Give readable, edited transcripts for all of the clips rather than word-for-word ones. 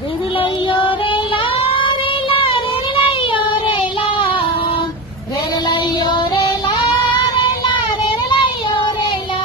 రేలయ్యో రేలా రేలా రేలయ్యో రేలా రేలయ్యో రేలా రేలా రేలయ్యో రేలా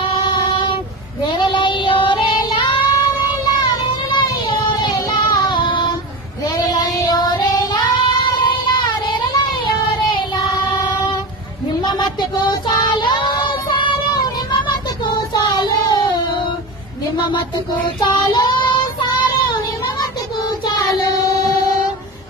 రేలయ్యో రేలా రేలా రేలయ్యో రేలా రేలయ్యో రేలా రేలా రేలయ్యో రేలా నిమ్మ మత్తుకు చాలు సారు నిమ్మ మత్తుకు చాలు నిమ్మ మత్తుకు చాలు సారు నిమ్మ మత్తుకు చాలు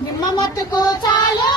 నిమ్మ మత్తుకు చాలు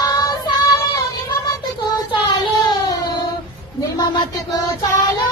సారు నిమ్మ మత్తుకు చాలు నిమ్మ మత్తుకు చాలు